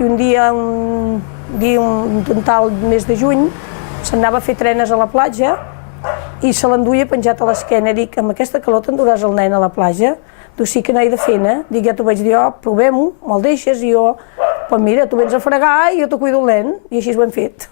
i un dia, un tal mes de juny, s'anava a fer trenes a la platja i se l'enduia penjat a l'esquena. Dic, amb aquesta calor t'enduràs el nen a la platja? Diu, sí que n'he de fer, eh? Dic, ja t'ho vaig dir jo, provem-ho, me'l deixes i jo, pues mira, tu vens a fregar i jo t'ho cuido el nen, i així ho hem fet.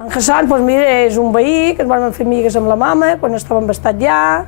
En Hassan, doncs mira, és un veí que ens vam fer amigues amb la mama quan estava embastat ja,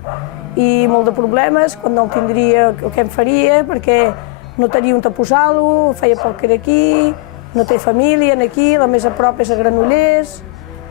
i molt de problemes, quan no el tindria, què em faria, perquè no tenia on posar-lo, feia poc que era aquí, no té família aquí, la més a prop és a Granollers,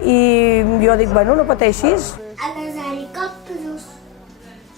i jo dic, bueno, no pateixis. A los helicòpteros.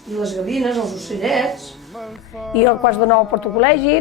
I les gavines, els ocellets, i a 8:45 porto al col·legi,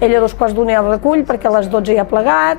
ella a 2:45 el recull perquè a les 12 ja ha plegat.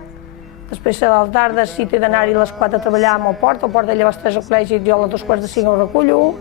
Després a la tarda, si té d'anar-hi a les 4 a treballar, me'l porta ella a les 3 al col·legi, jo a les 2:45 el recullo,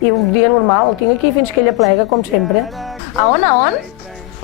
i un dia normal, el tinc aquí fins que ella plega, com sempre. A on, a on?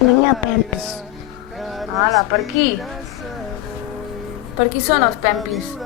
Vinga, Pempis. Ala, per aquí. Per qui són els Pempis?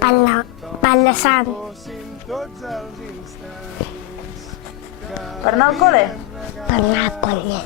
Per la Sant. Per anar al col·le? Per anar al col·le.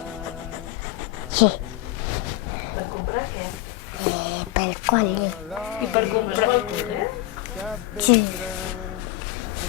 Sí. Per comprar què? Per col·le. I per comprar... Sí.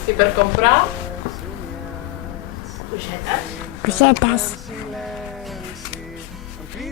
I per comprar? Coixetes? Cosetes.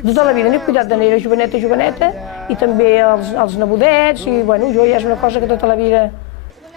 Tota la vida n'he cuidat de nera joveneta a joveneta, i també els nebodets, i bueno, jo ja és una cosa que tota la vida...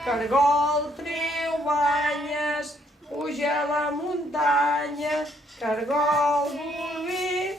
Cargol, treu banyes, puja a la muntanya, cargol, boví,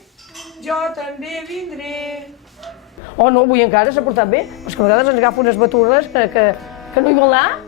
jo també vindré. Oh no, avui encara s'ha portat bé, però és que a vegades ens agafa unes baturres que no hi vol anar,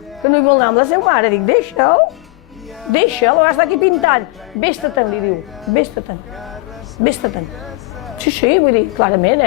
amb la seva mare. Dic, deixa'l, va estar aquí pintant. Vés-te-te'n, li diu, vés-te-te'n, vés-te-te'n. Sí, vull dir, clarament,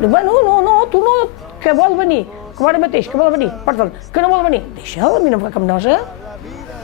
Dic, bueno, no, tu no, que vol venir, com ara mateix, que vol venir, porta'l, que no vol venir. Deixa'l, a mi no em fa cap nosa.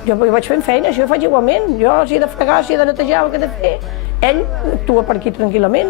Jo vaig fent feina, això ho faig igualment. Jo, si he de fregar, si he de netejar, el que he de fer, ell actua per aquí tranquil·lament.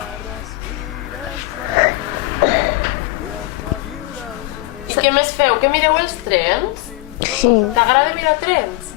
I què més feu? Que mireu els trens? Sí. T'agrada mirar trens?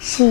Sí.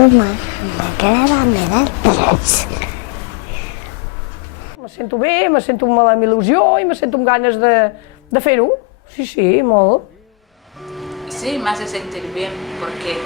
M'agrada mirar trens. Me sento bé, me sento amb il·lusió i me sento amb ganes de fer-ho. Sí, molt. Sí, me hace sentir bien porque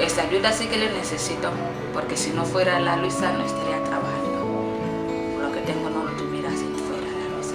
esta ayuda sí que le necesito, porque si no fuera la Luisa no estaría trabajando. Lo que tengo no lo tuviera si no fuera la Luisa.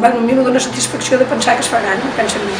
Bueno, a mi em dóna satisfacció de pensar que es fa gran, pensa en mi.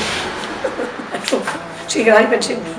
Si agrada i pensa en mi.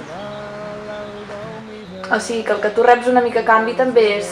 O sigui que el que tu reps una mica a canvi també és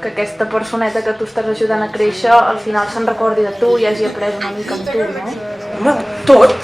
que aquesta personeta que tu estàs ajudant a créixer al final se'n recordi de tu i hagi après una mica amb tu, no? Home, tot.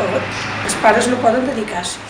Els pares no poden dedicar-s'hi.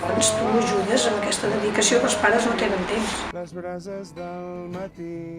Llavors tu ajudes amb aquesta dedicació, però els pares no tenen temps. Les brases del matí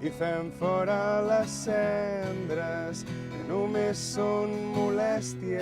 i fem fora les cendres que només són molèsties.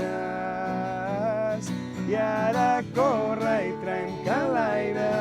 I ara corre i trenca l'aire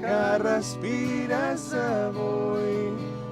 que respires avui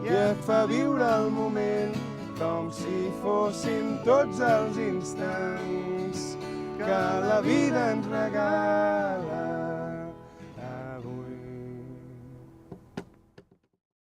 i et fa viure el moment com si fossin tots els instants que la vida ens regala.